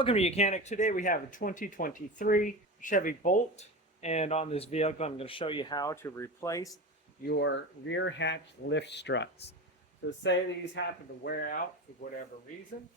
Welcome to Mechanic. Today we have a 2023 Chevy Bolt, and on this vehicle I'm going to show you how to replace your rear hatch lift struts. So say these happen to wear out for whatever reason,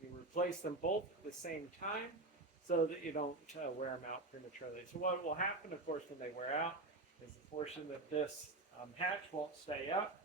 you replace them both at the same time so that you don't wear them out prematurely. So what will happen, of course, when they wear out is the portion of this hatch won't stay up,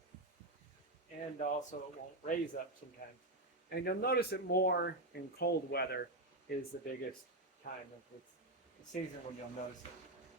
and also it won't raise up sometimes. And you'll notice it more in cold weather is the biggest time of the season when you'll notice it.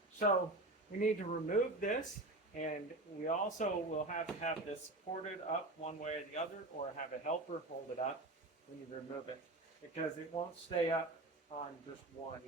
So we need to remove this, and we also will have to have this supported up one way or the other, or have a helper hold it up when you remove it, because it won't stay up on just one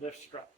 lift strut.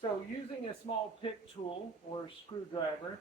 So using a small pick tool or screwdriver,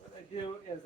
what I do is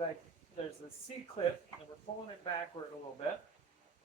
there's a C-clip, and we're pulling it backward a little bit,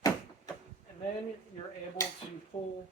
and then you're able to pull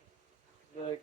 the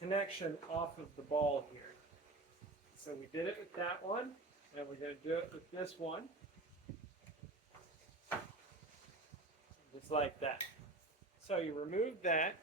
connection off of the ball here. So we did it with that one, and we're going to do it with this one, just like that. So you remove that,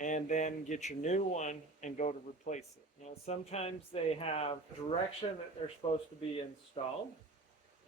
and then get your new one and go to replace it. Now sometimes they have direction that they're supposed to be installed,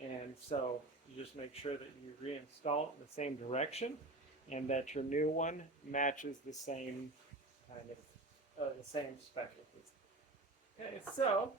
and so you just make sure that you reinstall it in the same direction, and that your new one matches the same kind of the same specialties. Okay, so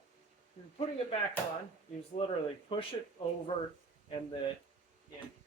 you're putting it back on. You just literally push it over, and it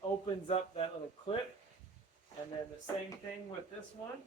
opens up that little clip. And then the same thing with this one,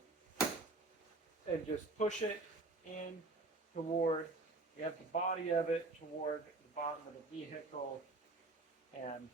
and just push it in toward. You have the body of it toward the bottom of the vehicle. And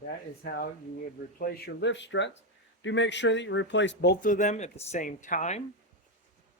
that is how you would replace your lift struts. Do make sure that you replace both of them at the same time,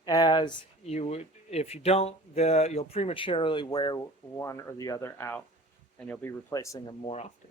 as you would. If you don't, you'll prematurely wear one or the other out, and you'll be replacing them more often.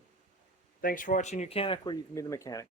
Thanks for watching Mechanic, where you can be the mechanic.